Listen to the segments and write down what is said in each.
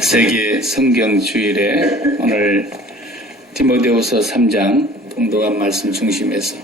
세계 성경주일에 오늘 디모데후서 3장 동독한 말씀 중심에서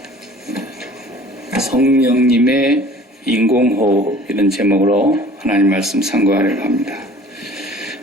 성령님의 인공호흡 이런 제목으로 하나님 말씀 상고하려고 합니다.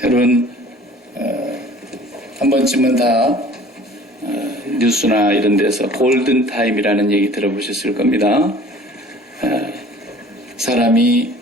여러분 한 번쯤은 다 뉴스나 이런 데서 골든타임이라는 얘기 들어보셨을 겁니다. 사람이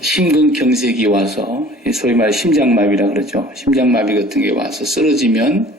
심근경색이 와서 소위 말해 심장마비라 그러죠. 심장마비 같은 게 와서 쓰러지면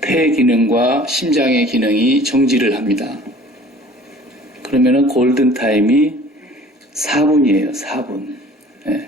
폐 기능과 심장의 기능이 정지를 합니다. 그러면은 골든타임이 4분이에요. 4분. 네.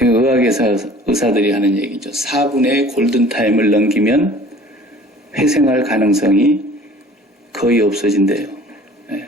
의학에서 의사들이 하는 얘기죠. 4분의 골든타임을 넘기면 회생할 가능성이 거의 없어진대요. 네.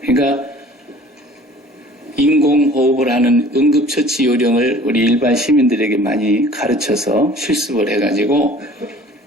그러니까 인공호흡을 하는 응급처치 요령을 우리 일반 시민들에게 많이 가르쳐서 실습을 해가지고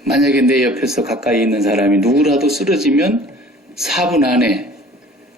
만약에 내 옆에서 가까이 있는 사람이 누구라도 쓰러지면 4분 안에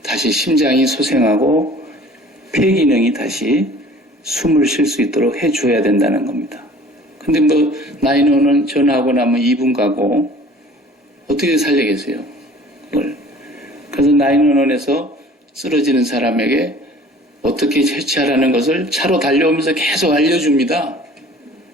다시 심장이 소생하고 폐 기능이 다시 숨을 쉴 수 있도록 해줘야 된다는 겁니다. 근데 뭐 911 전화하고 나면 2분 가고 어떻게 살리겠어요? 그걸. 그래서 911에서 쓰러지는 사람에게 어떻게 채취하라는 것을 차로 달려오면서 계속 알려줍니다.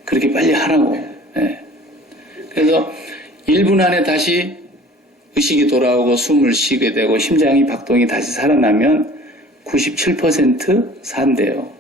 그렇게 빨리 하라고. 네. 그래서 1분 안에 다시 의식이 돌아오고 숨을 쉬게 되고 심장이 박동이 다시 살아나면 97% 산대요.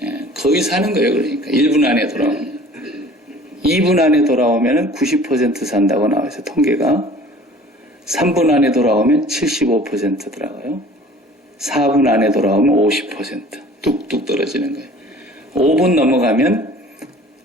네. 거의 사는 거예요. 그러니까 1분 안에 돌아오면. 2분 안에 돌아오면 90% 산다고 나와 있어요. 통계가. 3분 안에 돌아오면 75%더라고요. 4분 안에 돌아오면 50% 뚝뚝 떨어지는 거예요. 5분 넘어가면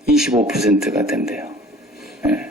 25%가 된대요. 네.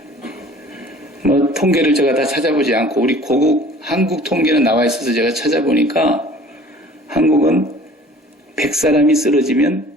뭐 통계를 제가 다 찾아보지 않고 우리 고국 한국 통계는 나와 있어서 제가 찾아보니까 한국은 100사람이 쓰러지면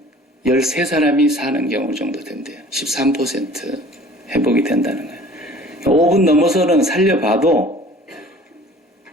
13사람이 사는 경우 정도 된대요. 13% 회복이 된다는 거예요. 5분 넘어서는 살려봐도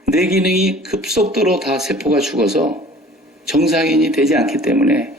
뇌 기능이 급속도로 다 세포가 죽어서 정상인이 되지 않기 때문에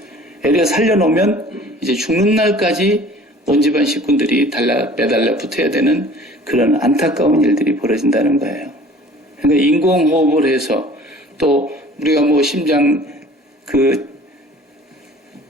애를 살려놓으면 이제 죽는 날까지 온 집안 식구들이 매달려 붙어야 되는 그런 안타까운 일들이 벌어진다는 거예요. 그러니까 인공호흡을 해서 또 우리가 뭐 심장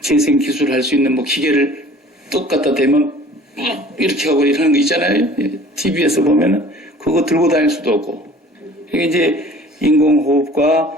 재생 기술을 할 수 있는 뭐 기계를 뚝 갖다 대면 이렇게 하고 이러는 거 있잖아요. TV에서 보면은 그거 들고 다닐 수도 없고. 이게 이제 인공호흡과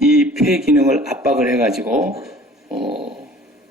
이 폐 기능을 압박을 해가지고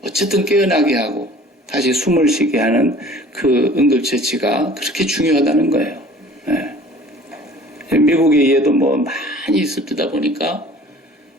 어쨌든 깨어나게 하고 다시 숨을 쉬게 하는 그 응급처치가 그렇게 중요하다는 거예요. 네. 미국에 얘도 뭐 많이 있었다 보니까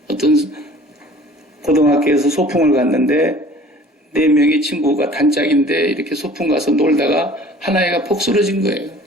어떤 고등학교에서 소풍을 갔는데 4명의 친구가 단짝인데 이렇게 소풍 가서 놀다가 한 아이가 폭 쓰러진 거예요.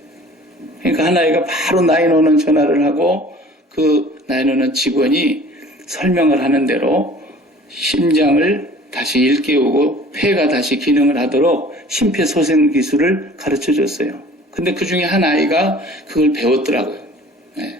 그러니까 한 아이가 바로 911 전화를 하고 그 911 직원이 설명을 하는 대로 심장을 다시 일깨우고 폐가 다시 기능을 하도록 심폐소생 기술을 가르쳐 줬어요. 근데 그 중에 한 아이가 그걸 배웠더라고요. 네.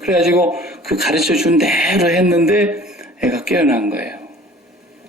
그래가지고 그 가르쳐 준 대로 했는데 애가 깨어난 거예요.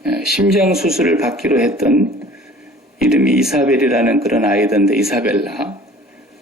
네. 심장 수술을 받기로 했던 이름이 이사벨이라는 그런 아이던데 이사벨라.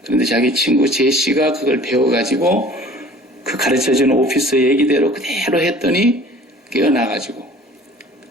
그런데 자기 친구 제시가 그걸 배워가지고 그 가르쳐준 오피서 얘기대로 그대로 했더니 깨어나가지고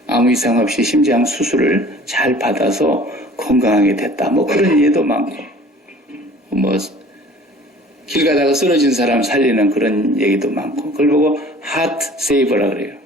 아무 이상 없이 심장 수술을 잘 받아서 건강하게 됐다. 뭐 그런 예도 많고 뭐 길 가다가 쓰러진 사람 살리는 그런 얘기도 많고 그걸 보고 하트 세이버라 그래요.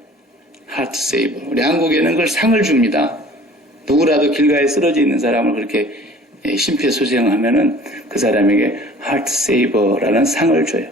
하트 세이버. 우리 한국에는 그걸 상을 줍니다. 누구라도 길가에 쓰러져 있는 사람을 그렇게 심폐소생하면은 그 사람에게 하트 세이버라는 상을 줘요.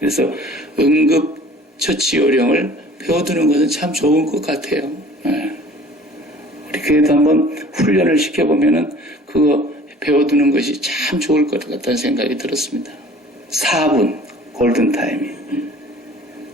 그래서 응급처치 요령을 배워두는 것은 참 좋은 것 같아요. 우리 교회도 한번 훈련을 시켜보면은 그거 배워두는 것이 참 좋을 것 같다는 생각이 들었습니다. 4분 골든타임이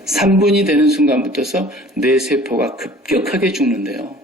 3분이 되는 순간부터서 뇌 세포가 급격하게 죽는데요.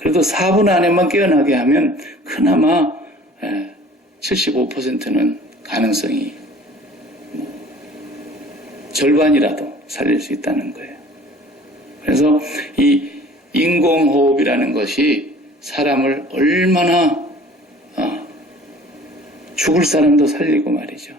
그래도 4분 안에만 깨어나게 하면 그나마 75%는 가능성이 절반이라도 살릴 수 있다는 거예요. 그래서 이 인공호흡이라는 것이 사람을 얼마나 죽을 사람도 살리고 말이죠.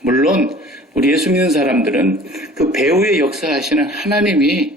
물론 우리 예수 믿는 사람들은 그 배후에 역사하시는 하나님이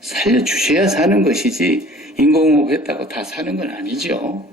살려주셔야 사는 것이지 인공호흡 했다고 다 사는 건 아니죠.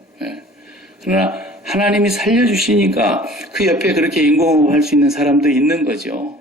그러나 하나님이 살려주시니까 그 옆에 그렇게 인공호흡 할 수 있는 사람도 있는 거죠.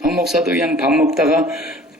박 목사도 그냥 밥 먹다가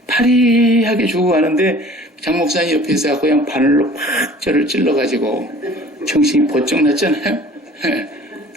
파리하게 죽어가는데 장 목사님 옆에서 그냥 바늘로 팍 저를 찔러가지고 정신이 번쩍 났잖아요.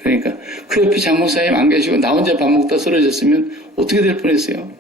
그러니까 그 옆에 장 목사님 안 계시고 나 혼자 밥 먹다 쓰러졌으면 어떻게 될 뻔했어요.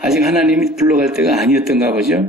아직 하나님이 불러갈 때가 아니었던가 보죠.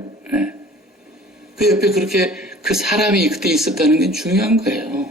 그 옆에 그렇게 그 사람이 그때 있었다는 게 중요한 거예요.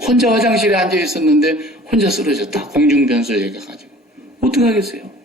혼자 화장실에 앉아 있었는데 혼자 쓰러졌다. 공중변소에 가가지고 어떻게 하겠어요?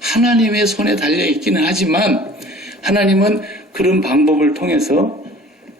하나님의 손에 달려 있기는 하지만 하나님은 그런 방법을 통해서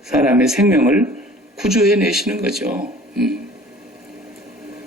사람의 생명을 구조해 내시는 거죠.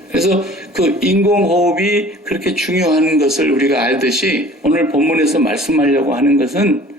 그래서 그 인공호흡이 그렇게 중요한 것을 우리가 알듯이 오늘 본문에서 말씀하려고 하는 것은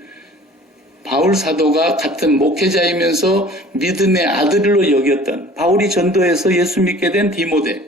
바울 사도가 같은 목회자이면서 믿음의 아들로 여겼던 바울이 전도해서 예수 믿게 된 디모데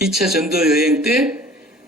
2차 전도 여행 때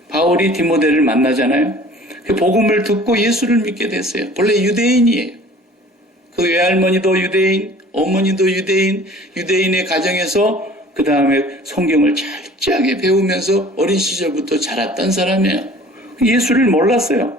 바울이 디모데를 만나잖아요. 그 복음을 듣고 예수를 믿게 됐어요. 원래 유대인이에요. 그 외할머니도 유대인, 어머니도 유대인, 유대인의 가정에서 그 다음에 성경을 철저하게 배우면서 어린 시절부터 자랐던 사람이에요. 예수를 몰랐어요.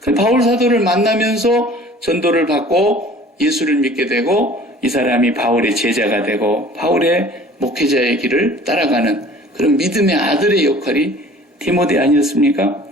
그 바울 사도를 만나면서 전도를 받고 예수를 믿게 되고 이 사람이 바울의 제자가 되고 바울의 목회자의 길을 따라가는 그런 믿음의 아들의 역할이 디모데 아니었습니까?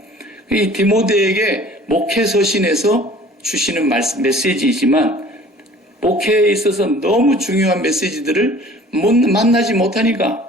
이 디모데에게 목회 서신에서 주시는 메시지이지만 목회에 있어서 너무 중요한 메시지들을 만나지 못하니까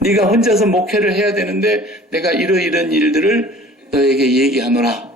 네가 혼자서 목회를 해야 되는데 내가 이러이런 일들을 너에게 얘기하노라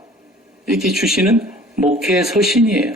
이렇게 주시는 목회 서신이에요.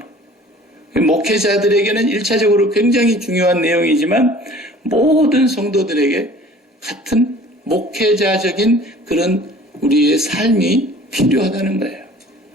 목회자들에게는 1차적으로 굉장히 중요한 내용이지만 모든 성도들에게 같은 목회자적인 그런 우리의 삶이 필요하다는 거예요.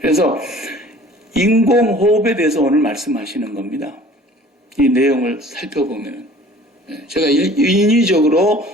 그래서 인공호흡에 대해서 오늘 말씀하시는 겁니다. 이 내용을 살펴보면 제가 인위적으로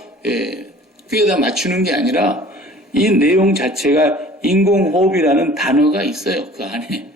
꾀에다 맞추는 게 아니라 이 내용 자체가 인공호흡이라는 단어가 있어요. 그 안에.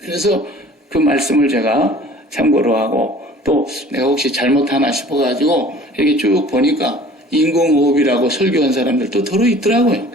그래서 그 말씀을 제가 참고로 하고 또 내가 혹시 잘못하나 싶어가지고 이렇게 쭉 보니까 인공호흡이라고 설교한 사람들도 들어있더라고요.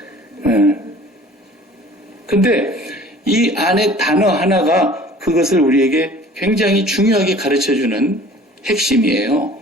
근데 이 안에 단어 하나가 그것을 우리에게 굉장히 중요하게 가르쳐주는 핵심이에요.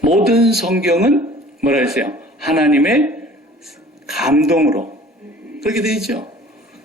모든 성경은 뭐라 했어요? 하나님의 감동으로. 그렇게 되어 있죠.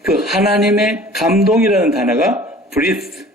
그 하나님의 감동이라는 단어가 breath,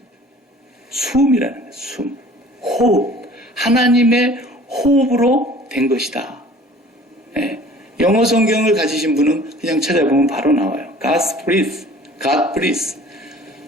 숨이라는 거예요. 숨, 호흡. 하나님의 호흡으로 된 것이다. 영어 성경을 가지신 분은 그냥 찾아보면 바로 나와요. God's breath, God breath.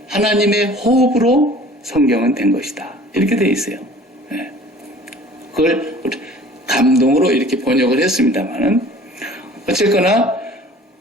하나님의 호흡으로 성경은 된 것이다. 이렇게 되어 있어요. 그걸 감동으로 이렇게 번역을 했습니다만은 어쨌거나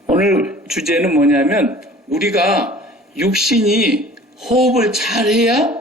오늘 주제는 뭐냐면 우리가 육신이 호흡을 잘해야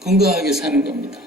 건강하게 사는 겁니다.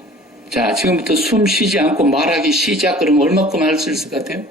자, 지금부터 숨 쉬지 않고 말하기 시작 그러면 얼마큼 할 수 있을 것 같아요?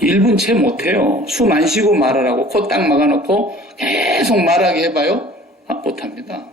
1분 채 못해요. 숨 안 쉬고 말하라고 코 딱 막아놓고 계속 말하게 해봐요? 못합니다.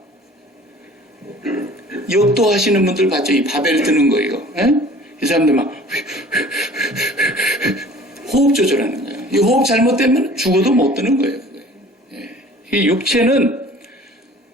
역도 하시는 분들 봤죠? 이 바벨 드는 거 이거. 이 사람들 막 호흡 조절하는 거예요. 이 호흡 잘못되면 죽어도 못 드는 거예요. 이 육체는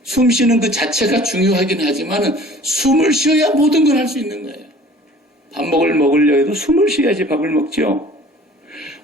숨 쉬는 그 자체가 중요하긴 하지만 숨을 쉬어야 모든 걸 할 수 있는 거예요. 밥 먹으려 해도 숨을 쉬어야지 밥을 먹죠.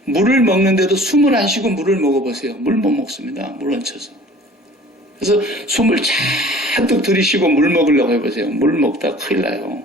물을 먹는데도 숨을 안 쉬고 물을 먹어보세요. 물 못 먹습니다. 물 얹혀서. 그래서 숨을 잔뜩 들이쉬고 물 먹으려고 해보세요. 물 먹다 큰일 나요.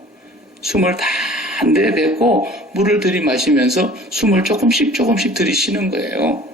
숨을 다 한 대 뱉고 물을 들이마시면서 숨을 조금씩 들이쉬는 거예요.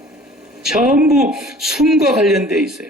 전부 숨과 관련되어 있어요.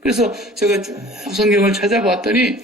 그래서 제가 쭉 성경을 찾아봤더니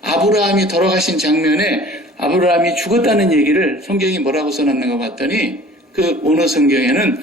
아브라함이 돌아가신 장면에 아브라함이 죽었다는 얘기를 성경이 뭐라고 써놨는가 봤더니 그 원어 성경에는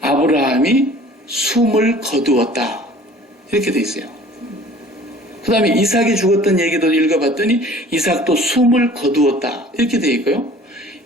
아브라함이 숨을 거두었다 이렇게 돼 있어요. 그 다음에 이삭이 죽었던 얘기도 읽어봤더니 이삭도 숨을 거두었다 이렇게 돼 있고요.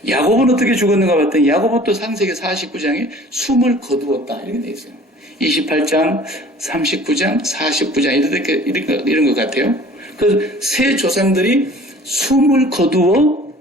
야곱은 어떻게 죽었는가 봤더니 야곱은 또 창세기 49장에 숨을 거두었다 이렇게 돼 있어요. 28장, 39장, 49장 이런 것 같아요. 그 세 조상들이 숨을 거두어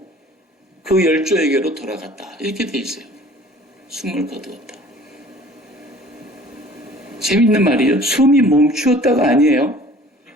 그 열조에게로 돌아갔다 이렇게 돼 있어요. 숨을 거두었다. 재밌는 말이에요. 숨이 멈추었다가 아니에요.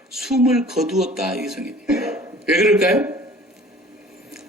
숨을 거두었다 이게 성경이에요. 왜 그럴까요?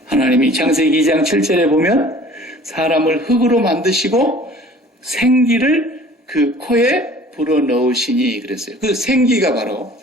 하나님이 창세기 2장 7절에 보면 사람을 흙으로 만드시고 생기를 그 코에 불어넣으시니 그랬어요. 그 생기가 바로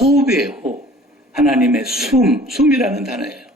호흡이에요. 호흡. 하나님의 숨이라는 단어예요.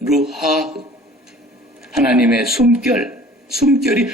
루하, 하나님의 숨결이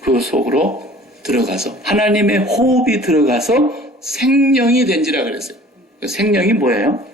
그 속으로 들어가서 하나님의 호흡이 들어가서 생명이 된지라 그랬어요. 그 생명이 뭐예요?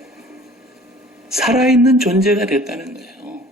살아있는 존재가 됐다는 거예요.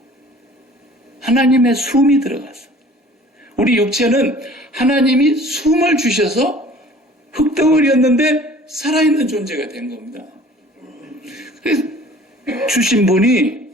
하나님의 숨이 들어갔어. 우리 육체는 하나님이 숨을 주셔서 흙덩어리였는데 살아있는 존재가 된 겁니다. 그래서 주신 분이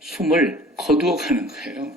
숨을 거두어 가는 거예요.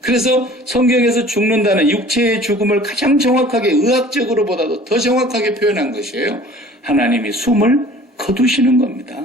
그래서 성경에서 죽는다는 육체의 죽음을 가장 정확하게 의학적으로보다도 더 정확하게 표현한 것이에요. 하나님이 숨을 거두시는 겁니다.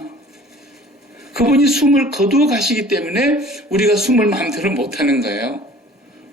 그분이 숨을 거두어 가시기 때문에 우리가 숨을 마음대로 못하는 거예요.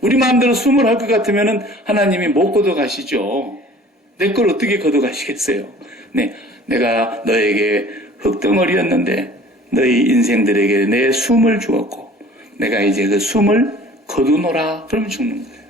우리 마음대로 숨을 할 것 같으면 하나님이 못 거두어 가시죠. 내 걸 어떻게 거두어 가시겠어요? 네, 내가 너에게 흙덩어리였는데 너희 인생들에게 내 숨을 주었고 내가 이제 그 숨을 거두노라 그러면 죽는 거예요.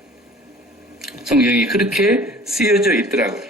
성경이 그렇게 쓰여져 있더라고요.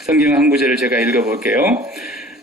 성경 한 구절을 제가 읽어볼게요.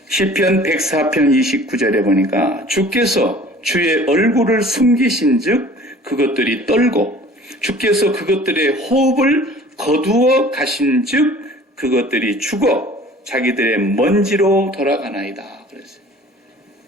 시편 104편 29절에 보니까 주께서 주의 얼굴을 숨기신 즉 그것들이 떨고 주께서 그것들의 호흡을 거두어 가신 즉 그것들이 죽어 자기들의 먼지로 돌아가나이다 그랬어요.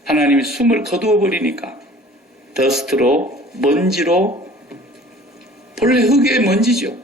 하나님이 숨을 거두어 버리니까 더스트로 먼지로 본래 흙의 먼지죠.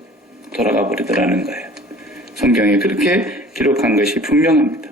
돌아가 버리더라는 거예요. 성경에 그렇게 기록한 것이 분명합니다.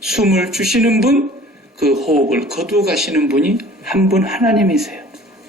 숨을 주시는 분, 그 호흡을 거두어 가시는 분이 한 분 하나님이세요.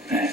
네.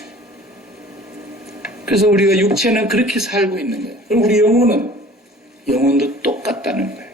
그래서 우리가 육체는 그렇게 살고 있는 거예요. 그럼 우리 영혼도 똑같다는 거예요.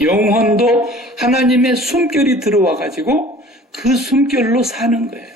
영혼도 하나님의 숨결이 들어와 가지고 그 숨결로 사는 거예요.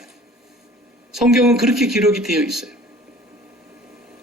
성경은 그렇게 기록이 되어 있어요.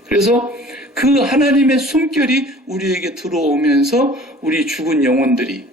그래서 그 하나님의 숨결이 우리에게 들어오면서 우리 죽은 영혼들이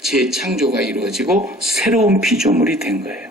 재창조가 이루어지고 새로운 피조물이 된 거예요.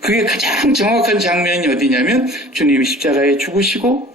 그게 가장 정확한 장면이 어디냐면 주님이 십자가에 죽으시고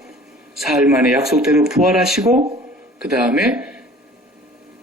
사흘 만에 약속대로 부활하시고 그 다음에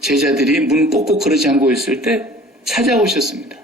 제자들이 문 꼭꼭 걸어 잠고 있을 때 찾아오셨습니다.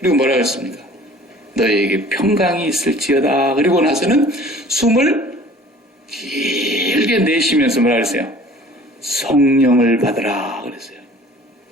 그리고 뭐라 그랬습니까? 너희에게 평강이 있을지어다. 그리고 나서는 숨을 길게 내쉬면서 뭐라 그랬어요? 성령을 받으라 그랬어요.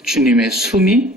주님의 숨이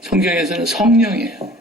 성경에서는 성령이에요.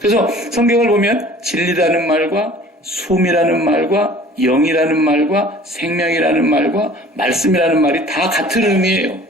그래서 성경을 보면 진리라는 말과 숨이라는 말과 영이라는 말과 생명이라는 말과 말씀이라는 말이 다 같은 의미예요.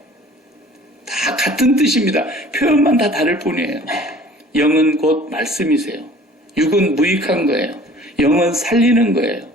다 같은 뜻입니다. 표현만 다 다를 뿐이에요. 영은 곧 말씀이세요. 육은 무익한 거예요. 영은 살리는 거예요.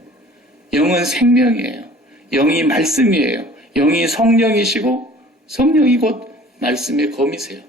영은 생명이에요. 영이 말씀이에요. 영이 성령이시고 성령이 곧 말씀의 검이세요.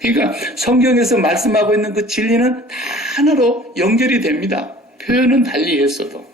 그러니까 성경에서 말씀하고 있는 그 진리는 다 하나로 연결이 됩니다. 표현은 달리 했어도.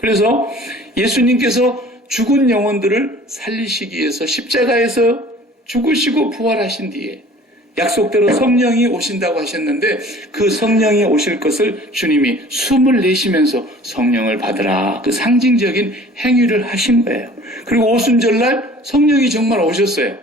그래서 예수님께서 죽은 영혼들을 살리시기 위해서 십자가에서 죽으시고 부활하신 뒤에 약속대로 성령이 오신다고 하셨는데 그 성령이 오실 것을 주님이 숨을 내쉬면서 성령을 받으라 그 상징적인 행위를 하신 거예요. 그리고 오순절날 성령이 정말 오셨어요.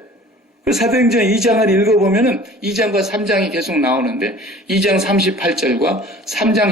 그 사도행전 2장을 읽어보면은 2장과 3장이 계속 나오는데 2장 38절과 3장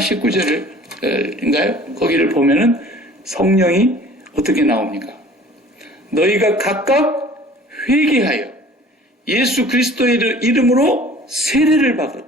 19절인가요? 거기를 보면은 성령이 어떻게 나옵니까? 너희가 각각 회개하여 예수 그리스도의 이름으로 세례를 받으라.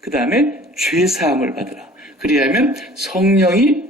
그 다음에 죄사함을 받으라. 그리하면 성령이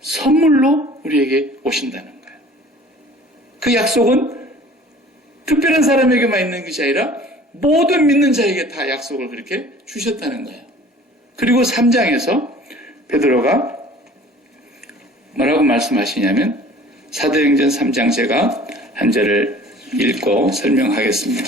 선물로 우리에게 오신다는 거예요. 그 약속은 특별한 사람에게만 있는 것이 아니라 모든 믿는 자에게 다 약속을 그렇게 주셨다는 거예요. 그리고 3장에서 베드로가 뭐라고 말씀하시냐면 사도행전 3장 제가 한 절을 읽고 설명하겠습니다.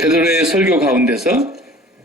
베드로의 설교 가운데서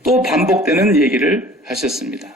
또 반복되는 얘기를 하셨습니다.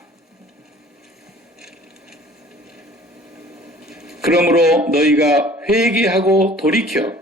그러므로 너희가 회개하고 돌이켜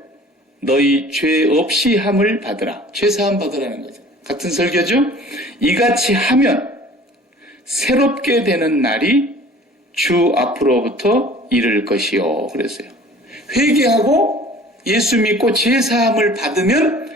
너희 죄 없이 함을 받으라. 죄사함 받으라는 거죠. 같은 설교죠? 이같이 하면 새롭게 되는 날이 주 앞으로부터 이를 것이요. 그랬어요. 회개하고 예수 믿고 죄사함을 받으면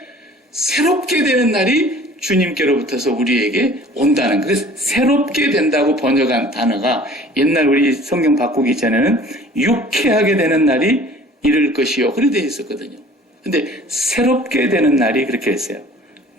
새롭게 되는 날이 주님께로부터서 우리에게 온다는 거예요. 그래서 새롭게 된다고 번역한 단어가 옛날 우리 성경 바꾸기 전에는 유쾌하게 되는 날이 이를 것이요. 그렇게 되어 있었거든요. 근데 새롭게 되는 날이 그렇게 했어요.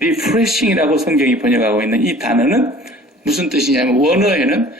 리프레싱이라고 성경이 번역하고 있는 이 단어는 무슨 뜻이냐면 원어에는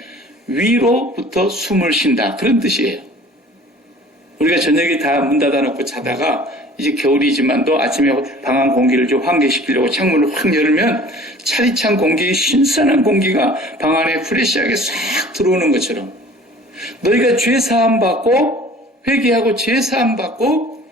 위로부터 숨을 쉰다. 그런 뜻이에요. 우리가 저녁에 다 문 닫아놓고 자다가 이제 겨울이지만도 아침에 방안 공기를 좀 환기시키려고 창문을 확 열면 차디찬 공기, 신선한 공기가 방 안에 프레시하게 싹 들어오는 것처럼 너희가 죄사함 받고 회개하고 죄사함 받고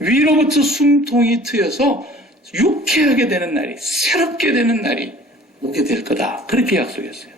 위로부터 숨통이 트여서 유쾌하게 되는 날이, 새롭게 되는 날이 오게 될 거다. 그렇게 약속했어요.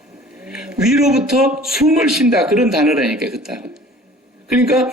위로부터 숨을 쉰다. 그런 단어라니까, 그 단어. 그러니까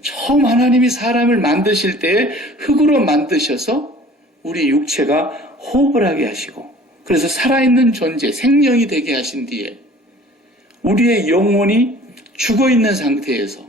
처음 하나님이 사람을 만드실 때 흙으로 만드셔서 우리 육체가 호흡을 하게 하시고 그래서 살아있는 존재, 생명이 되게 하신 뒤에 우리의 영혼이 죽어있는 상태에서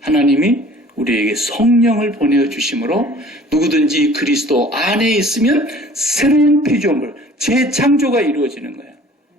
하나님이 우리에게 성령을 보내주심으로 누구든지 그리스도 안에 있으면 새로운 피조물, 재창조가 이루어지는 거예요.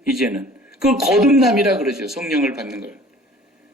이제는. 그걸 거듭남이라 그러죠. 성령을 받는 걸.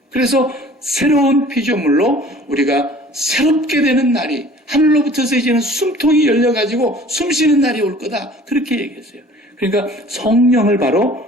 그래서 새로운 피조물로 우리가 새롭게 되는 날이 하늘로부터서 이제는 숨통이 열려가지고 숨쉬는 날이 올 거다. 그렇게 얘기했어요. 그러니까 성령을 바로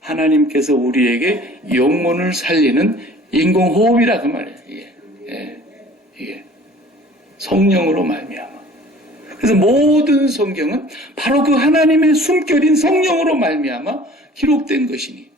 하나님께서 우리에게 영혼을 살리는 인공호흡이라 그 말이에요. 이게 성령으로 말미암아. 그래서 모든 성경은 바로 그 하나님의 숨결인 성령으로 말미암아 기록된 것이니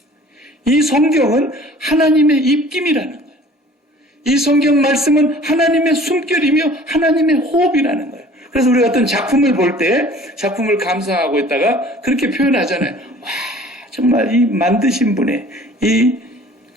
이 성경은 하나님의 입김이라는 거예요. 이 성경 말씀은 하나님의 숨결이며 하나님의 호흡이라는 거예요. 그래서 우리가 어떤 작품을 볼 때 작품을 감상하고 있다가 그렇게 표현하잖아요. 와, 정말 이 만드신 분의 이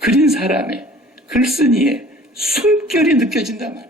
그린 사람의 글쓴이의 숨결이 느껴진단 말이에요.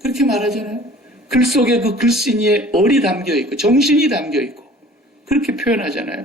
그렇게 말하잖아요. 글 속에 그 글쓴이의 얼이 담겨 있고 정신이 담겨 있고 그렇게 표현하잖아요.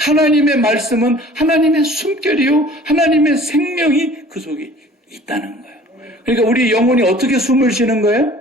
하나님의 말씀은 하나님의 숨결이요 하나님의 생명이 그 속에 있다는 거예요. 그러니까 우리 영혼이 어떻게 숨을 쉬는 거예요?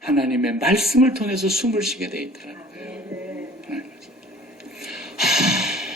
하나님의 말씀을 통해서 숨을 쉬게 돼 있다는 거예요.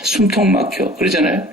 숨통 막혀 그러잖아요.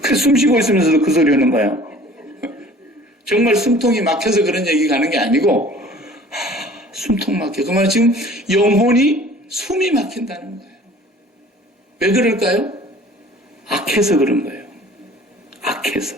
그 숨 쉬고 있으면서도 그 소리 하는 거예요. 정말 숨통이 막혀서 그런 얘기 가는 게 아니고 숨통 막혀. 그 말은 지금 영혼이 숨이 막힌다는 거예요. 왜 그럴까요? 악해서 그런 거예요. 악해서.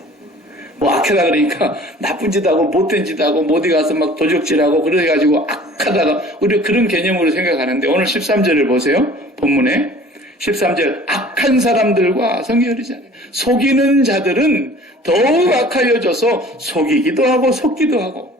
뭐 악하다 그러니까 나쁜 짓 하고 못된 짓 하고 어디 가서 막 도적질하고 그래가지고 악하다가 우리가 그런 개념으로 생각하는데 오늘 13절을 보세요. 본문에 13절 악한 사람들과 성경이 그러잖아요. 속이는 자들은 더욱 악하여져서 속이기도 하고 속기도 하고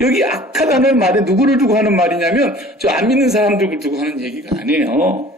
여기 악하다는 말이 누구를 두고 하는 말이냐면 저 안 믿는 사람들을 두고 하는 얘기가 아니에요.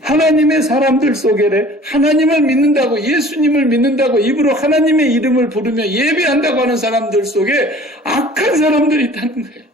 하나님의 사람들 속에 하나님을 믿는다고 예수님을 믿는다고 입으로 하나님의 이름을 부르며 예배한다고 하는 사람들 속에 악한 사람들이 있다는 거예요.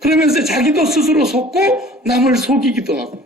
그러면서 자기도 스스로 속고 남을 속이기도 하고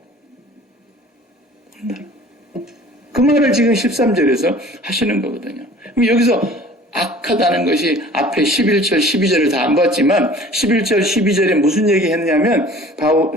그 말을 지금 13절에서 하시는 거거든요. 그럼 여기서 악하다는 것이 앞에 11절, 12절을 다 안 봤지만 11절, 12절에 무슨 얘기 했냐면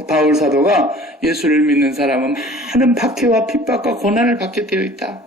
바울 사도가 예수를 믿는 사람은 많은 박해와 핍박과 고난을 받게 되어 있다.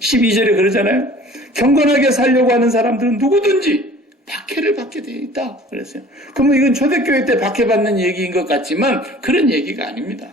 12절에 그러잖아요. 경건하게 살려고 하는 사람들은 누구든지 박해를 받게 되어 있다. 그랬어요. 그러면 이건 초대교회 때 박해받는 얘기인 것 같지만 그런 얘기가 아닙니다.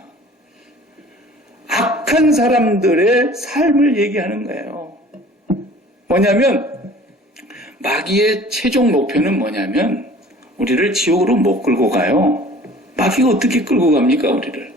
악한 사람들의 삶을 얘기하는 거예요. 뭐냐면 마귀의 최종 목표는 뭐냐면 우리를 지옥으로 못 끌고 가요. 마귀가 어떻게 끌고 갑니까, 우리를?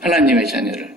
하나님의 자녀를.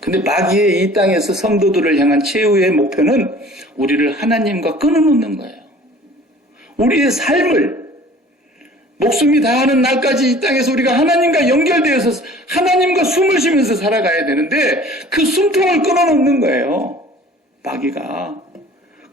근데 마귀의 이 땅에서 성도들을 향한 최후의 목표는 우리를 하나님과 끊어놓는 거예요. 우리의 삶을 목숨이 다하는 날까지 이 땅에서 우리가 하나님과 연결되어서 하나님과 숨을 쉬면서 살아가야 되는데 그 숨통을 끊어놓는 거예요. 마귀가.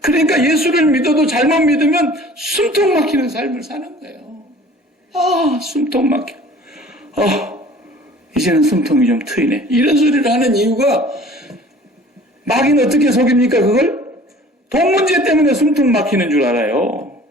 그러니까 예수를 믿어도 잘못 믿으면 숨통 막히는 삶을 사는 거예요. 숨통 막혀. 이제는 숨통이 좀 트이네. 이런 소리를 하는 이유가 마귀는 어떻게 속입니까, 그걸? 돈 문제 때문에 숨통 막히는 줄 알아요.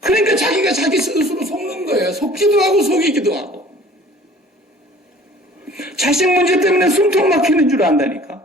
그러니까 자기가 자기 스스로 속는 거예요. 속기도 하고 속이기도 하고. 자식 문제 때문에 숨통 막히는 줄 안다니까.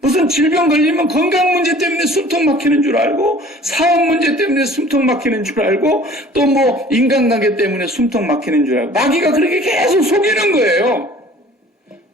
무슨 질병 걸리면 건강 문제 때문에 숨통 막히는 줄 알고, 사업 문제 때문에 숨통 막히는 줄 알고, 또 뭐 인간관계 때문에 숨통 막히는 줄 알고, 마귀가 그렇게 계속 속이는 거예요.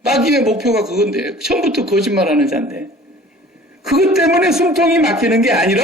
마귀의 목표가 그건데, 처음부터 거짓말하는 자인데, 그것 때문에 숨통이 막히는 게 아니라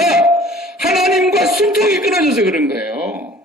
하나님과 숨통이 끊어져서 그런 거예요.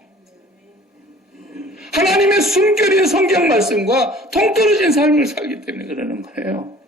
하나님의 숨결인 성경 말씀과 동떨어진 삶을 살기 때문에 그러는 거예요.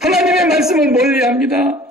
하나님의 말씀을 멀리합니다.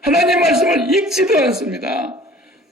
하나님의 말씀을 읽지도 않습니다.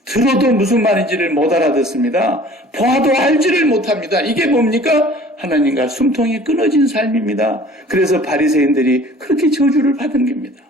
들어도 무슨 말인지를 못 알아듣습니다. 보아도 알지를 못합니다. 이게 뭡니까? 하나님과 숨통이 끊어진 삶입니다. 그래서 바리새인들이 그렇게 저주를 받은 겁니다.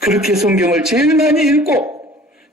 그렇게 성경을 제일 많이 읽고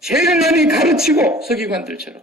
제일 많이 가르치고 서기관들처럼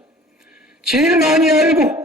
제일 많이 알고,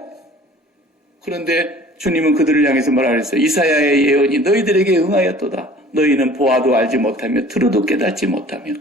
그런데 주님은 그들을 향해서 뭐라 그랬어요? 이사야의 예언이 너희들에게 응하였도다. 너희는 보아도 알지 못하며 들어도 깨닫지 못하며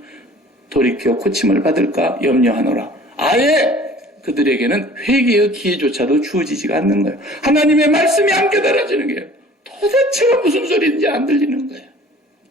돌이켜 고침을 받을까 염려하노라. 아예 그들에게는 회개의 기회조차도 주어지지가 않는 거예요. 하나님의 말씀이 안 깨달아지는 거예요. 도대체가 무슨 소리인지 안 들리는 거예요.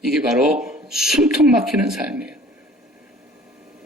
이게 바로 숨통 막히는 삶이에요.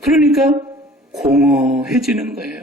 그러니까 공허해지는 거예요.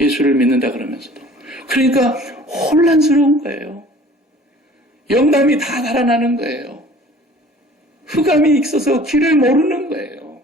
예수를 믿는다 그러면서도. 그러니까 혼란스러운 거예요. 영감이 다 달아나는 거예요. 흑암이 있어서 길을 모르는 거예요.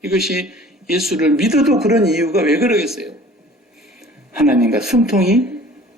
이것이 예수를 믿어도 그런 이유가 왜 그러겠어요? 하나님과 숨통이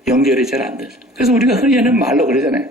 연결이 잘 안 돼서. 그래서 우리가 흔히 하는 말로 그러잖아요.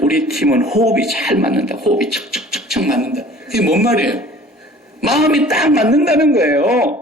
우리 팀은 호흡이 잘 맞는다. 호흡이 척척척척 맞는다. 그게 뭔 말이에요? 마음이 딱 맞는다는 거예요.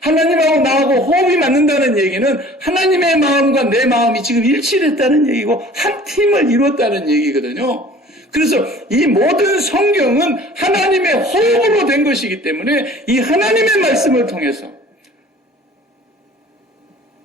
하나님하고 나하고 호흡이 맞는다는 얘기는 하나님의 마음과 내 마음이 지금 일치했다는 얘기고 한 팀을 이뤘다는 얘기거든요. 그래서 이 모든 성경은 하나님의 호흡으로 된 것이기 때문에 이 하나님의 말씀을 통해서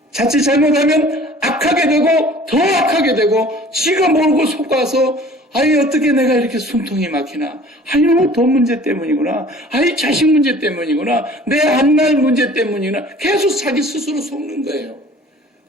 자칫 잘못하면 악하게 되고 더 악하게 되고 지가 모르고 속아서 아이 어떻게 내가 이렇게 숨통이 막히나, 아이 뭐 돈 문제 때문이구나, 아이 자식 문제 때문이구나, 내 앞날 문제 때문이구나, 계속 자기 스스로 속는 거예요.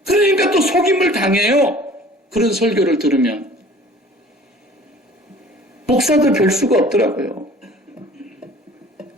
그러니까 또 속임을 당해요. 그런 설교를 들으면. 목사도 별 수가 없더라고요.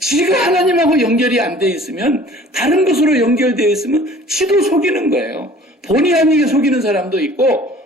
지가 하나님하고 연결이 안 돼 있으면, 다른 것으로 연결되어 있으면 지도 속이는 거예요. 본의 아니게 속이는 사람도 있고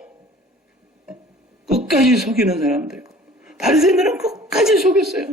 끝까지 속이는 사람도 있고, 바리새인들은 끝까지 속였어요.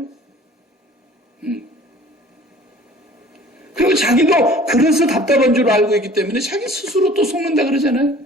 그리고 자기도 그래서 답답한 줄 알고 있기 때문에 자기 스스로 또 속는다 그러잖아요.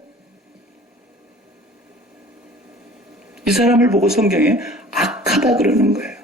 이 사람을 보고 성경에 악하다 그러는 거예요.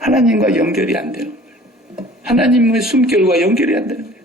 하나님과 연결이 안 되는 거예요. 하나님의 숨결과 연결이 안 되는 거예요.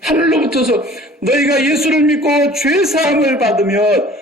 하늘로부터서 너희가 예수를 믿고 죄사함을 받으면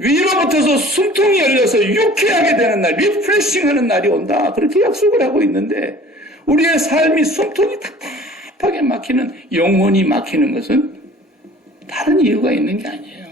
위로부터서 숨통이 열려서 유쾌하게 되는 날, 리프레싱하는 날이 온다. 그렇게 약속을 하고 있는데 우리의 삶이 숨통이 답답하게 막히는, 영혼이 막히는 것은 다른 이유가 있는 게 아니에요.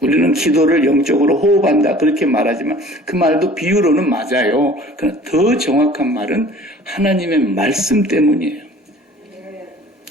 우리는 기도를 영적으로 호흡한다 그렇게 말하지만 그 말도 비유로는 맞아요. 그러나 더 정확한 말은 하나님의 말씀 때문이에요.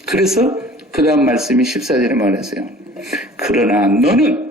그래서 그 다음 말씀이 14절에 말했어요. 그러나 너는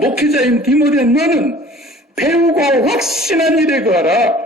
목회자인 디모데, 너는 배우고 확신한 일에 거하라.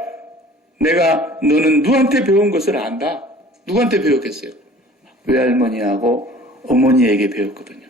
너는 누구한테 배운 것을 안다. 누구한테 배웠겠어요? 외할머니하고 어머니에게 배웠거든요.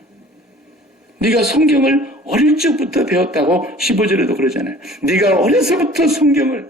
네가 성경을 어릴 적부터 배웠다고 15절에도 그러잖아요. 네가 어려서부터 성경을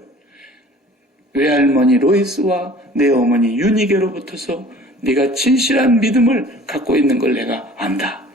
외할머니 로이스와 내 어머니 유니게로부터서 네가 진실한 믿음을 갖고 있는 걸 내가 안다.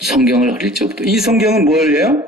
성경을 어릴 적부터. 이 성경은 뭐예요?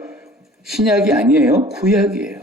신약이 아니에요. 구약이에요.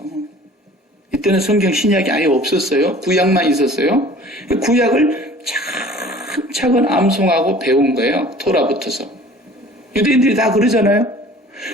이때는 성경 신약이 아예 없었어요. 구약만 있었어요. 구약을 차근차근 암송하고 배운 거예요. 토라부터서. 유대인들이 다 그러잖아요.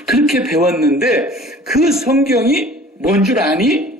그렇게 배웠는데 그 성경이 뭔 줄 아니?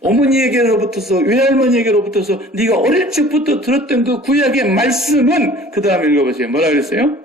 어머니에게로부터서 외할머니에게로부터서 네가 어릴 적부터 들었던 그 구약의 말씀은 그 다음에 읽어보세요. 뭐라 그랬어요?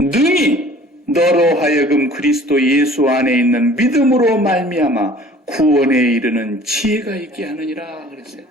능히 너로 하여금 그리스도 예수 안에 있는 믿음으로 말미암아 구원에 이르는 지혜가 있게 하느니라 그랬어요.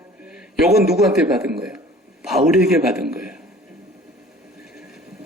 요건 누구한테 받은 거예요? 바울에게 받은 거예요.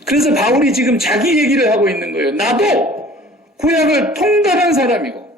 그래서 바울이 지금 자기 얘기를 하고 있는 거예요. 나도 구약을 통달한 사람이고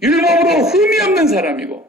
율법으로 흠이 없는 사람이고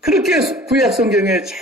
그렇게 구약 성경에 잘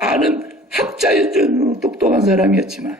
아는 학자였죠. 똑똑한 사람이었지만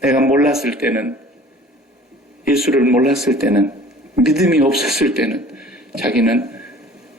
내가 몰랐을 때는 예수를 몰랐을 때는 믿음이 없었을 때는 자기는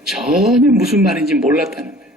전혀 무슨 말인지 몰랐다는 거예요.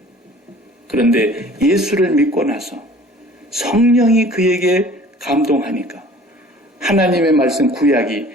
그런데 예수를 믿고 나서 성령이 그에게 감동하니까 하나님의 말씀 구약이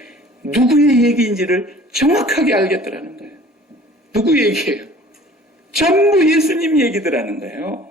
누구의 얘기인지를 정확하게 알겠더라는 거예요. 누구 얘기예요? 전부 예수님 얘기더라는 거예요.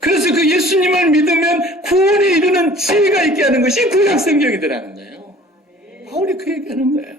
그래서 그 예수님을 믿으면 구원에 이르는 지혜가 있게 하는 것이 구약 성경이더라는 거예요. 바울이 그 얘기하는 거예요.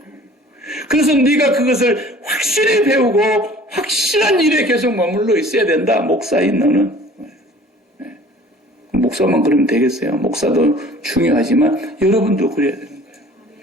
그래서 네가 그것을 확실히 배우고 확실한 일에 계속 머물러 있어야 된다. 목사인 너는. 목사만 그러면 되겠어요? 목사도 중요하지만 여러분도 그래야 되는 거예요.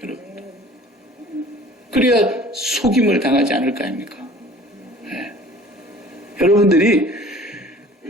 여러분도. 그래야 속임을 당하지 않을 거 아닙니까? 네. 여러분들이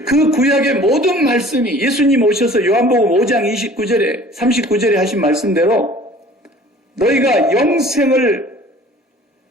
그 구약의 모든 말씀이 예수님 오셔서 요한복음 5장 29절에 39절에 하신 말씀대로 너희가 영생을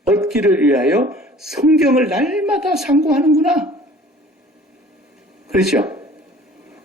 얻기를 위하여 성경을 날마다 상고하는구나. 그렇죠?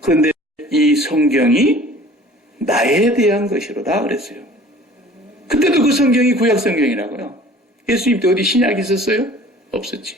그런데 이 성경이 나에 대한 것이로다 그랬어요. 그때도 그 성경이 구약 성경이라고요. 예수님 때 어디 신약이 있었어요? 없었지.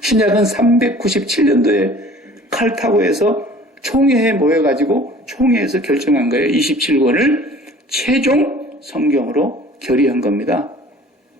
신약은 397년도에 칼타고에서 총회에 모여가지고 총회에서 결정한 거예요. 27권을 최종 성경으로 결의한 겁니다.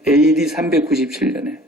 AD 397년에.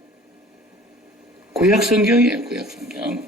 구약 성경이에요. 구약 성경.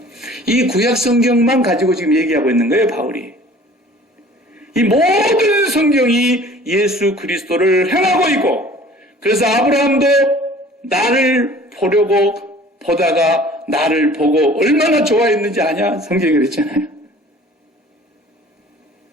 이 구약 성경만 가지고 지금 얘기하고 있는 거예요. 바울이. 이 모든 성경이 예수 그리스도를 향하고 있고 그래서 아브라함도 나를 보려고 보다가 나를 보고 얼마나 좋아했는지 아냐? 성경이 그랬잖아요.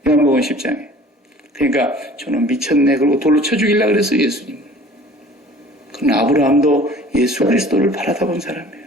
요한복음 10장에. 그러니까 저는 미쳤네. 그리고 돌로 쳐 죽이려고 그랬어요. 예수님. 그러나 아브라함도 예수 그리스도를 바라다 본 사람이에요.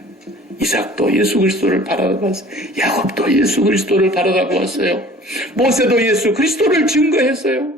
이삭도 예수 그리스도를 바라다 봤어요. 야곱도 예수 그리스도를 바라다 보았어요. 모세도 예수 그리스도를 증거했어요.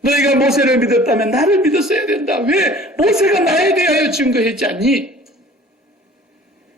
너희가 모세를 믿었다면 나를 믿었어야 된다. 왜? 모세가 나에 대하여 증거했지 않니?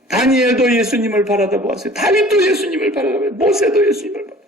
다니엘도 예수님을 바라다 보았어요. 다윗도 예수님을 바라다 보았어요. 모세도 예수님을 바라다 보았어요.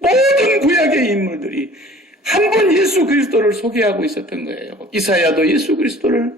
모든 구약의 인물들이 한 번 예수 그리스도를 소개하고 있었던 거예요. 이사야도 예수 그리스도를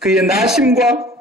그의 나심과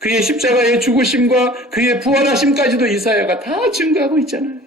그의 십자가의 죽으심과 그의 부활하심까지도 이사야가 다 증거하고 있잖아요.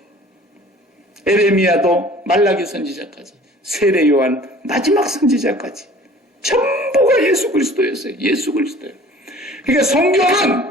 에레미야도 말라기 선지자까지 세례 요한 마지막 선지자까지 전부가 예수 그리스도였어요. 예수 그리스도예요. 그러니까 성경은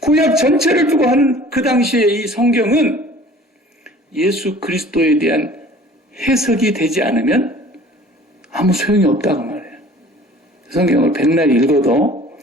구약 전체를 두고 하는 그 당시에 이 성경은 예수 그리스도에 대한 해석이 되지 않으면 아무 소용이 없다고 말해요. 성경을 백날 읽어도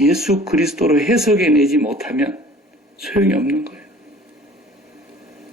예수 그리스도로 해석해내지 못하면 소용이 없는 거예요.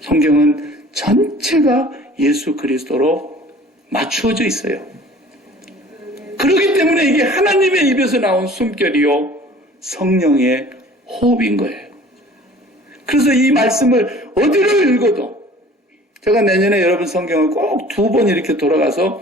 성경은 전체가 예수 그리스도로 맞추어져 있어요. 그렇기 때문에 이게 하나님의 입에서 나온 숨결이요 성령의 호흡인 거예요. 그래서 이 말씀을 어디로 읽어도 제가 내년에 여러분 성경을 꼭 2번 이렇게 돌아가서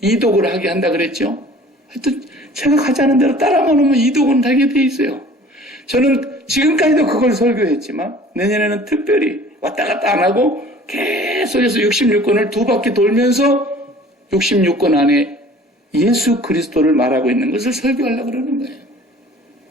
이독을 하게 한다 그랬죠. 하여튼 제가 가지 않은 대로 따라만 오면 이독은 하게 돼 있어요. 저는 지금까지도 그걸 설교했지만 내년에는 특별히 왔다 갔다 안 하고 계속해서 66권을 2바퀴 돌면서 66권 안에 예수 그리스도를 말하고 있는 것을 설교하려고 그러는 거예요.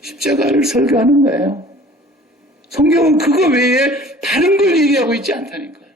십자가를 설교하는 거예요. 성경은 그거 외에 다른 걸 얘기하고 있지 않다니까요.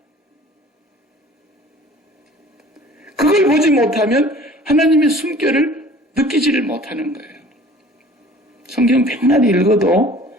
그걸 보지 못하면 하나님의 숨결을 느끼지를 못하는 거예요. 성경 백날 읽어도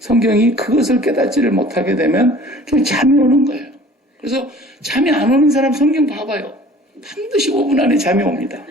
성경이 그것을 깨닫지를 못하게 되면 그냥 잠이 오는 거예요. 그래서 잠이 안 오는 사람 성경 봐봐요. 반드시 5분 안에 잠이 옵니다.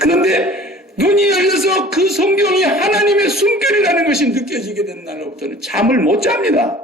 그런데 눈이 열려서 그 성경이 하나님의 숨결이라는 것이 느껴지게 된 날로부터는 잠을 못 잡니다.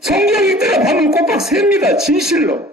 성경 읽다가 밤을 꼬박 셉니다. 진실로.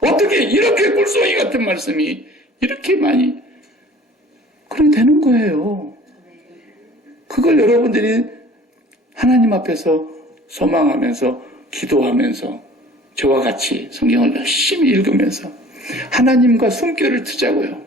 어떻게 이렇게 꿀송이 같은 말씀이 이렇게 많이 그렇게 되는 거예요. 그걸 여러분들이 하나님 앞에서 소망하면서 기도하면서 저와 같이 성경을 열심히 읽으면서 하나님과 숨결을 트자고요.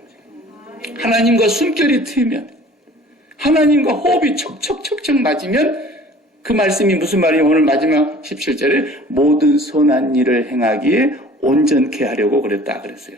하나님과 숨결이 트이면 하나님과 호흡이 척척척척 맞으면 그 말씀이 무슨 말이에요? 오늘 마지막 17절에 모든 선한 일을 행하기에 온전케 하려고 그랬다 그랬어요.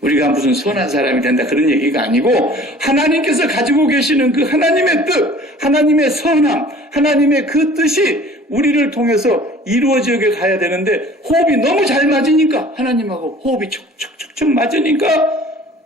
우리가 무슨 선한 사람이 된다 그런 얘기가 아니고 하나님께서 가지고 계시는 그 하나님의 뜻, 하나님의 선함, 하나님의 그 뜻이 우리를 통해서 이루어져 가야 되는데 호흡이 너무 잘 맞으니까 하나님하고 호흡이 척척척척 맞으니까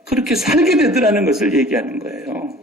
그렇게 살게 되더라는 것을 얘기하는 거예요.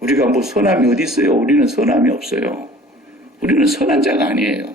우리가 뭐 선함이 어디 있어요? 우리는 선함이 없어요. 우리는 선한 자가 아니에요.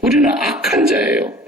우리는 악한 자예요.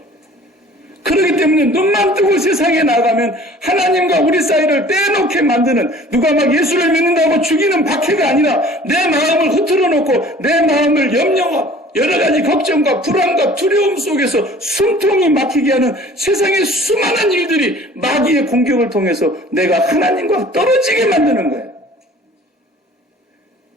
그렇기 때문에 눈만 뜨고 세상에 나가면 하나님과 우리 사이를 떼놓게 만드는 누가 막 예수를 믿는다고 죽이는 박해가 아니라 내 마음을 흐트러 놓고 내 마음을 염려와 여러 가지 걱정과 불안과 두려움 속에서 숨통이 막히게 하는 세상의 수많은 일들이 마귀의 공격을 통해서 내가 하나님과 떨어지게 만드는 거예요.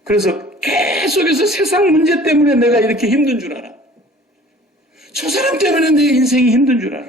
그래서 계속해서 세상 문제 때문에 내가 이렇게 힘든 줄 알아. 저 사람 때문에 내 인생이 힘든 줄 알아.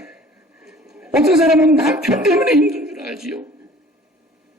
어떤 사람은 남편 때문에 힘든 줄 알지요.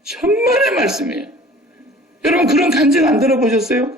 천만의 말씀이에요. 여러분 그런 간증 안 들어보셨어요?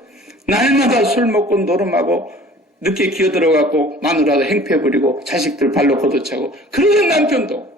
날마다 술 먹고 노름하고 늦게 기어들어가고 마누라도 행패 부리고 자식들 발로 걷어차고 그러던 남편도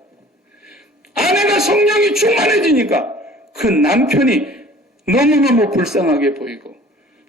아내가 성령이 충만해지니까 그 남편이 너무너무 불쌍하게 보이고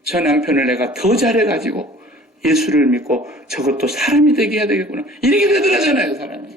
저 남편을 내가 더 잘해가지고 예수를 믿고 저것도 사람이 되게 해야 되겠구나 이렇게 되더라잖아요. 사람이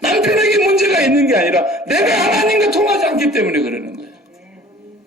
남편에게 문제가 있는 게 아니라 내가 하나님과 통하지 않기 때문에 그러는 거예요.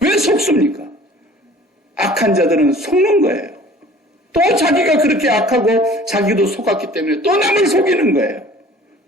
왜 속습니까? 악한 자들은 속는 거예요. 또 자기가 그렇게 악하고 자기도 속았기 때문에 또 남을 속이는 거예요.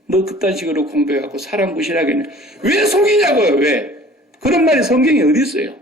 너 그딴 식으로 공부해갖고 사람 무시하겠냐. 왜 속이냐고요. 왜? 그런 말이 성경에 어디 있어요.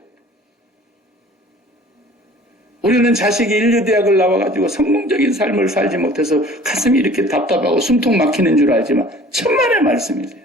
우리는 자식이 인류대학을 나와가지고 성공적인 삶을 살지 못해서 가슴이 이렇게 답답하고 숨통 막히는 줄 알지만 천만의 말씀이세요.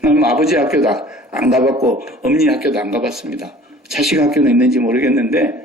나는 아버지 학교도 안 가봤고 어머니 학교도 안 가봤습니다. 자식 학교는 있는지 모르겠는데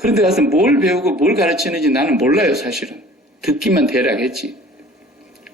그런데 가서 뭘 배우고 뭘 가르치는지 나는 몰라요. 사실은 듣기만 대략 했지.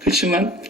그렇지만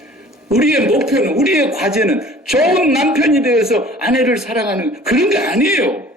우리의 목표는 우리의 과제는 좋은 남편이 되어서 아내를 사랑하는 그런 게 아니에요.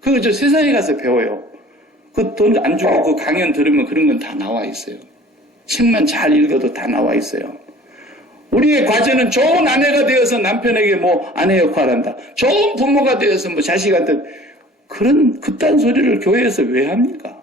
그거 저 세상에 가서 배워요. 그 돈 안 주고 그 강연 들으면 그런 건 다 나와 있어요. 책만 잘 읽어도 다 나와 있어요. 우리의 과제는 좋은 아내가 되어서 남편에게 뭐 아내 역할을 한다. 좋은 부모가 되어서 뭐 자식한테 그런 그딴 소리를 교회에서 왜 합니까?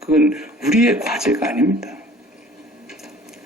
그건 우리의 과제가 아닙니다.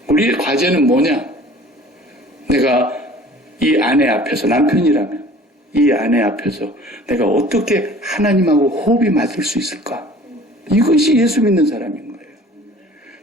우리의 과제는 뭐냐? 내가 이 아내 앞에서 남편이라면 이 아내 앞에서 내가 어떻게 하나님하고 호흡이 맞을 수 있을까? 이것이 예수 믿는 사람인 거예요.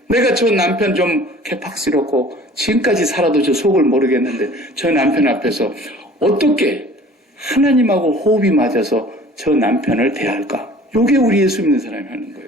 내가 저 남편 좀 개팍스럽고 지금까지 살아도 저 속을 모르겠는데 저 남편 앞에서 어떻게 하나님하고 호흡이 맞아서 저 남편을 대할까? 이게 우리 예수 믿는 사람이 하는 거예요.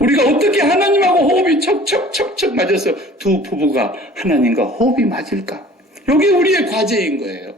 우리가 어떻게 하나님하고 호흡이 척척척척 맞아서 두 부부가 하나님과 호흡이 맞을까? 이게 우리의 과제인 거예요.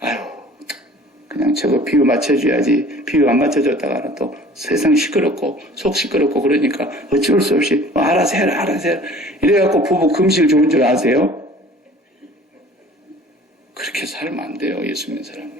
아유, 그냥 저거 비유 맞춰줘야지. 비유 안 맞춰줬다가는 또 세상 시끄럽고 속 시끄럽고 그러니까 어쩔 수 없이 알아서 해라 알아서 해라. 이래갖고 부부 금실 좋은 줄 아세요? 그렇게 살면 안 돼요. 예수 믿는 사람.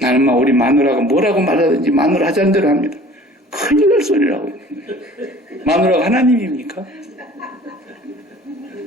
나는 막 우리 마누라가 뭐라고 말하든지 마누라 하자는 대로 합니다. 큰일 날 소리라고 있는 거예요. 마누라가 하나님입니까?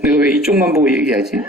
내가 왜 이쪽만 보고 얘기하지?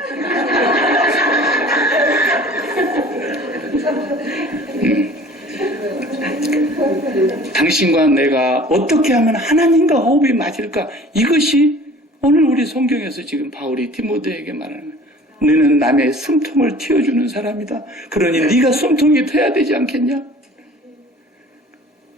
당신과 내가 어떻게 하면 하나님과 호흡이 맞을까? 이것이 오늘 우리 성경에서 지금 바울이 디모데에게 말하는 거예요. 너는 남의 숨통을 틔워주는 사람이다. 그러니 네가 숨통이 트여야 되지 않겠냐?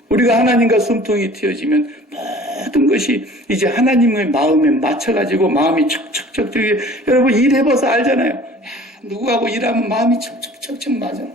우리가 하나님과 숨통이 틔워지면 모든 것이 이제 하나님의 마음에 맞춰가지고 마음이 척척척 여러분 일해봐서 알잖아요. 야, 누구하고 일하면 마음이 척척척척 맞아.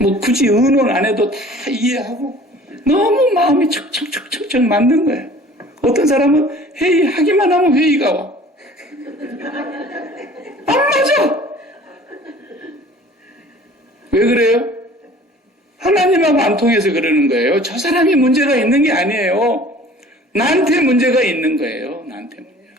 뭐 굳이 의논 안 해도 다 이해하고 너무 마음이 척척척척 맞는 거예요. 어떤 사람은 회의하기만 하면 회의가 와. 안 맞아. 왜 그래요? 하나님하고 안 통해서 그러는 거예요. 저 사람이 문제가 있는 게 아니에요. 나한테 문제가 있는 거예요. 나한테 문제가.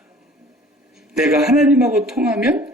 내가 하나님하고 통하면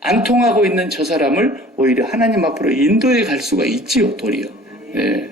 안 통하고 있는 저 사람을 오히려 하나님 앞으로 인도해 갈 수가 있지요. 도리어. 네.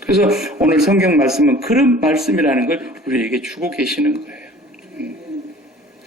그래서 오늘 성경 말씀은 그런 말씀이라는 걸 우리에게 주고 계시는 거예요.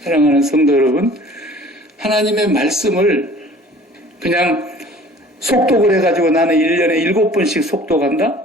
사랑하는 성도 여러분, 하나님의 말씀을 그냥 속독을 해가지고 나는 1년에 7번씩 속독한다?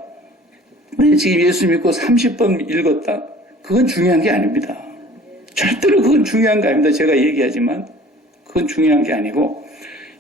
네, 지금 예수 믿고 30번 읽었다? 그건 중요한 게 아닙니다. 절대로 그건 중요한 게 아닙니다. 제가 얘기하지만 그건 중요한 게 아니고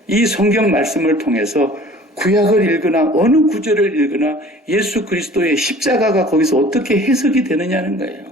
이 성경 말씀을 통해서 구약을 읽거나 어느 구절을 읽거나 예수 그리스도의 십자가가 거기서 어떻게 해석이 되느냐는 거예요.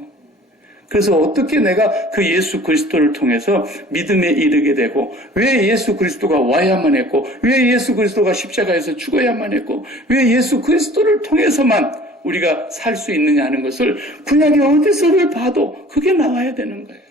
그래서 어떻게 내가 그 예수 그리스도를 통해서 믿음에 이르게 되고 왜 예수 그리스도가 와야만 했고 왜 예수 그리스도가 십자가에서 죽어야만 했고 왜 예수 그리스도를 통해서만 우리가 살 수 있느냐 하는 것을 구약의 어디서를 봐도 그게 나와야 되는 거예요.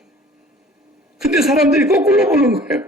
근데 사람들이 거꾸로 보는 거예요.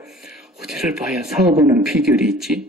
어디를 봐야 사업하는 비결이 있지?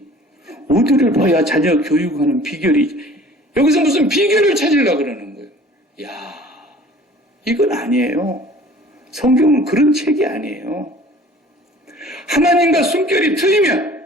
어디를 봐야 자녀 교육하는 비결이 있지? 여기서 무슨 비결을 찾으려고 그러는 거예요. 야, 이건 아니에요. 성경은 그런 책이 아니에요. 하나님과 숨결이 트이면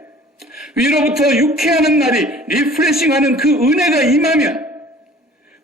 위로부터 유쾌하는 날이 리프레싱하는 그 은혜가 임하면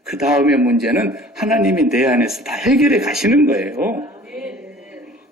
그 다음의 문제는 하나님이 내 안에서 다 해결해 가시는 거예요.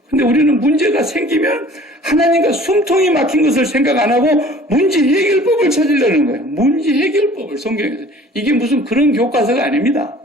근데 우리는 문제가 생기면 하나님과 숨통이 막힌 것을 생각 안 하고 문제 해결법을 찾으려는 거예요. 문제 해결법을 성경에서. 이게 무슨 그런 교과서가 아닙니다.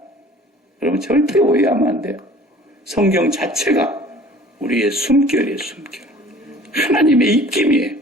여러분 절대 오해하면 안 돼요. 성경 자체가 우리의 숨결이에요. 숨결. 하나님의 입김이에요.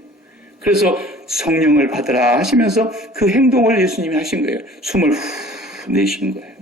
그래서 성령을 받으라 하시면서 그 행동을 예수님이 하신 거예요. 숨을 후 내신 거예요.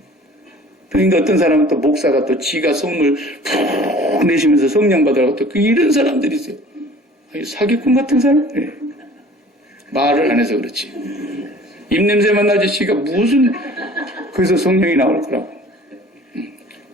그러니까 어떤 사람은 또 목사가 또 지가 숨을 푹 내쉬면서 성령 받으라고 또 이런 사람들이 있어요. 사기꾼 같은 사람들이에요. 말을 안 해서 그렇지. 입냄새만 나지 지가 무슨 거기서 성령이 나올 거라고.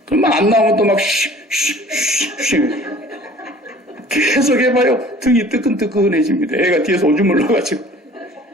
그러면 안 나오면 또 막 쉬쉬쉬 계속 해봐요. 등이 뜨끈뜨끈해집니다. 애가 뒤에서 오줌 흘러가지고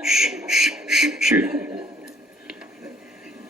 쉬쉬쉬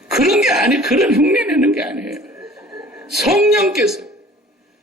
그런 게 아니, 그런 흉내내는 게 아니에요. 성령께서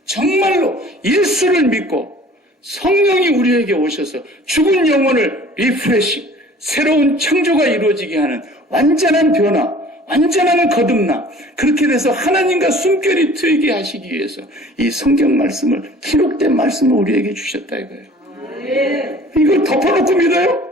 정말로 예수를 믿고 성령이 우리에게 오셔서 죽은 영혼을 리프레싱, 새로운 창조가 이루어지게 하는 완전한 변화, 완전한 거듭남, 그렇게 돼서 하나님과 숨결이 트이게 하시기 위해서 이 성경 말씀을, 기록된 말씀을 우리에게 주셨다 이거예요. 이걸 덮어놓고 믿어요?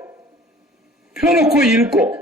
펴놓고 읽고.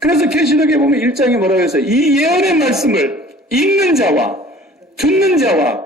그래서 계시록에 보면 1장에 뭐라고 해서 이 예언의 말씀을 읽는 자와 듣는 자와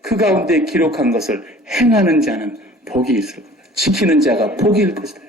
그 가운데 기록한 것을 행하는 자는 복이 있을 거다. 지키는 자가 복일 것이다.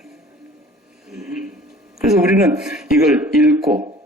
그래서 우리는 이걸 읽고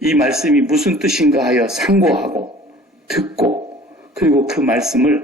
이 말씀이 무슨 뜻인가 하여 상고하고 듣고 그리고 그 말씀을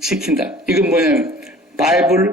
지킨다. 이건 뭐냐면 Bible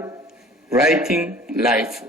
Writing Life.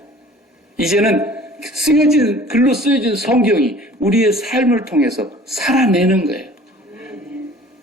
이제는 쓰여진 글로 쓰여진 성경이 우리의 삶을 통해서 살아내는 거예요.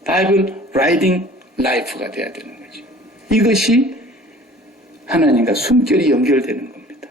Bible Writing Life가 돼야 되는 거죠. 이것이 하나님과 숨결이 연결되는 겁니다.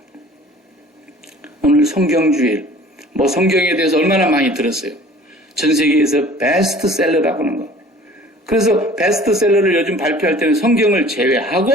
오늘 성경주일, 뭐 성경에 대해서 얼마나 많이 들었어요. 전 세계에서 베스트셀러라고 하는 거. 그래서 베스트셀러를 요즘 발표할 때는 성경을 제외하고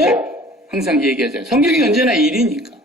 항상 얘기하잖아요. 성경이 언제나 1위니까.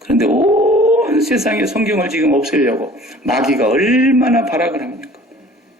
그런데 온 온 세상에 성경을 지금 없애려고 마귀가 얼마나 발악을 합니까?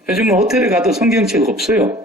요즘은 호텔에 가도 성경책 없어요.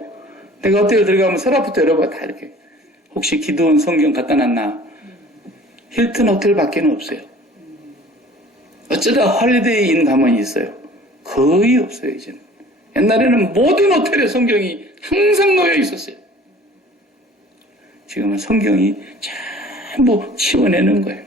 내가 호텔에 들어가면 서랍부터 열어봐. 다 이렇게. 혹시 기도원 성경 갖다 놨나? 힐튼 호텔밖에는 없어요. 어쩌다 홀리데이 인 가면 있어요. 거의 없어요, 이제는. 옛날에는 모든 호텔에 성경이 항상 놓여 있었어요. 지금은 성경이 전부 치워내는 거예요.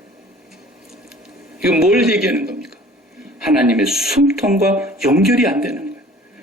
이건 뭘 얘기하는 겁니까? 하나님의 숨통과 연결이 안 되는 거예요.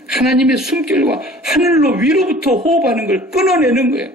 하나님의 숨결과 하늘로 위로부터 호흡하는 걸 끊어내는 거예요.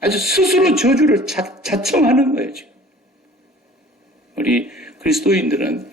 아주 스스로 저주를 자청하는 거예요, 지금. 우리 그리스도인들은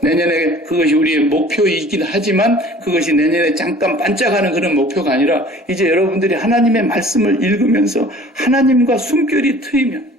내년에 그것이 우리의 목표이긴 하지만 그것이 내년에 잠깐 반짝하는 그런 목표가 아니라 이제 여러분들이 하나님의 말씀을 읽으면서 하나님과 숨결이 트이면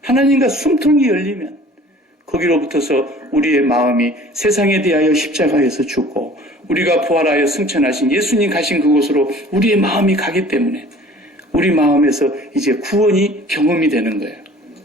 하나님과 숨통이 열리면 거기로부터서 우리의 마음이 세상에 대하여 십자가에서 죽고 우리가 부활하여 승천하신 예수님 가신 그곳으로 우리의 마음이 가기 때문에 우리 마음에서 이제 구원이 경험이 되는 거예요.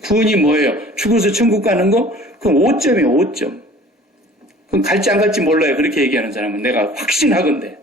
구원이 뭐예요? 죽어서 천국 가는 거? 그럼 5점이에요, 5점. 그럼 갈지 안 갈지 몰라요. 그렇게 얘기하는 사람은 내가 확신하건대.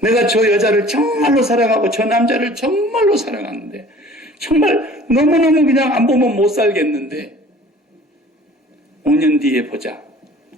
내가 저 여자를 정말로 사랑하고 저 남자를 정말로 사랑하는데 정말 너무너무 그냥 안 보면 못 살겠는데 5년 뒤에 보자.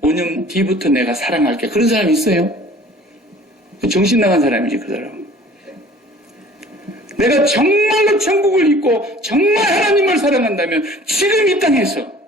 5년 뒤부터 내가 사랑할게. 그런 사람이 있어요? 정신 나간 사람이지, 그 사람은. 내가 정말로 천국을 잊고 정말 하나님을 사랑한다면 지금 이 땅에서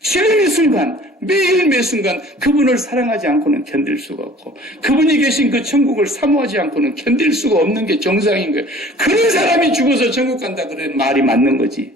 지금 이 순간 매일 매 순간 그분을 사랑하지 않고는 견딜 수가 없고 그분이 계신 그 천국을 사모하지 않고는 견딜 수가 없는 게 정상인 거예요. 그런 사람이 죽어서 천국 간다 그래는 말이 맞는 거지.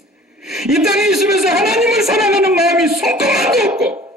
이 땅에 있으면서 하나님을 사랑하는 마음이 손꼽만도 없고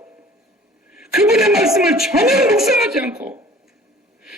그분의 말씀을 전혀 묵상하지 않고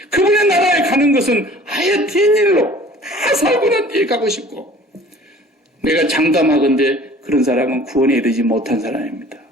그분의 나라에 가는 것은 아예 뒷일로 다 살고 난 뒤에 가고 싶고 내가 장담하건대 그런 사람은 구원에 이르지 못한 사람입니다.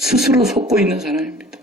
스스로 속고 있는 사람입니다.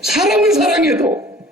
사람을 사랑해도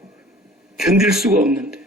견딜 수가 없는데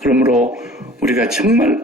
그러므로 우리가 정말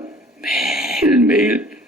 매일매일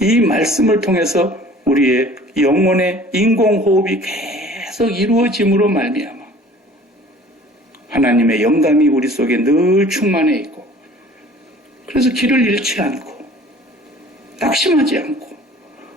이 말씀을 통해서 우리의 영혼의 인공호흡이 계속 이루어짐으로 말미암아 하나님의 영감이 우리 속에 늘 충만해 있고 그래서 길을 잃지 않고 낙심하지 않고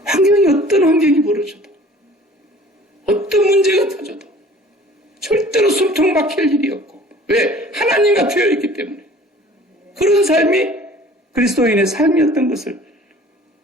환경이 어떤 환경이 벌어져도 어떤 문제가 터져도 절대로 숨통 막힐 일이 없고 왜? 하나님과 되어 있기 때문에 그런 삶이 그리스도인의 삶이었던 것을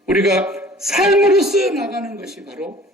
우리가 삶으로써 나가는 것이 바로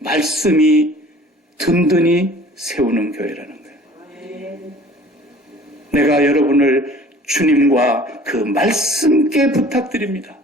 말씀이 든든히 세우는 교회라는 거예요. 내가 여러분을 주님과 그 말씀께 부탁드립니다.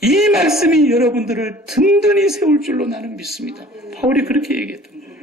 이 말씀이 여러분들을 든든히 세울 줄로 나는 믿습니다. 바울이 그렇게 얘기했던 거예요.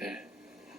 네.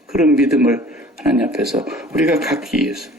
그런 믿음을 하나님 앞에서 우리가 갖기 위해서.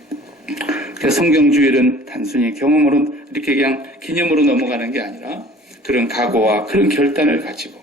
성경주일은 단순히 경험으로 이렇게 그냥 기념으로 넘어가는 게 아니라 그런 각오와 그런 결단을 가지고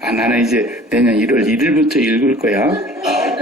나는 이제 내년 1월 1일부터 읽을 거야.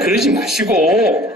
그러지 마시고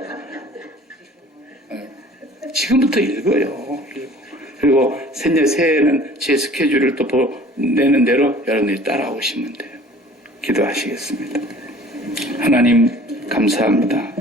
지금부터 읽어요. 그리고 새해에는 제 스케줄을 또 내는 대로 여러분들이 따라오시면 돼요. 기도하시겠습니다. 하나님 감사합니다.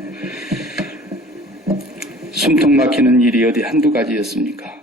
숨통 막히는 일이 어디 한두 가지였습니까?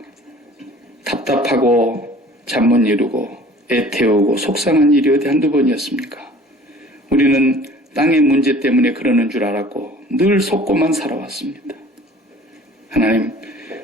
답답하고 잠 못 이루고 애태우고 속상한 일이 어디 한두 번이었습니까? 우리는 땅의 문제 때문에 그러는 줄 알았고 늘 속고만 살아왔습니다. 하나님,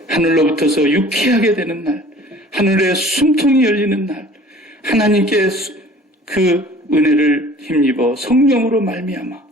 하늘로부터서 유쾌하게 되는 날, 하늘의 숨통이 열리는 날, 하나님께 그 은혜를 힘입어 성령으로 말미암아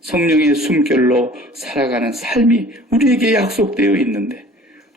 성령의 숨결로 살아가는 삶이 우리에게 약속되어 있는데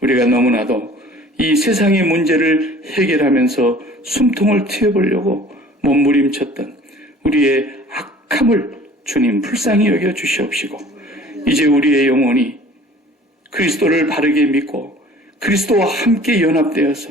우리가 너무나도 이 세상의 문제를 해결하면서 숨통을 틔워보려고 몸부림쳤던 우리의 악함을 주님 불쌍히 여겨 주시옵시고 이제 우리의 영혼이 그리스도를 바르게 믿고 그리스도와 함께 연합되어서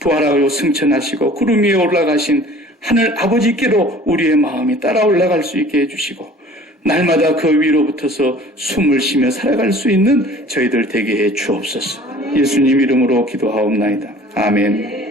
부활하여 승천하시고 구름 위에 올라가신 하늘 아버지께로 우리의 마음이 따라 올라갈 수 있게 해주시고 날마다 그 위로 붙어서 숨을 쉬며 살아갈 수 있는 저희들 되게 해 주옵소서. 예수님 이름으로 기도하옵나이다. 아멘.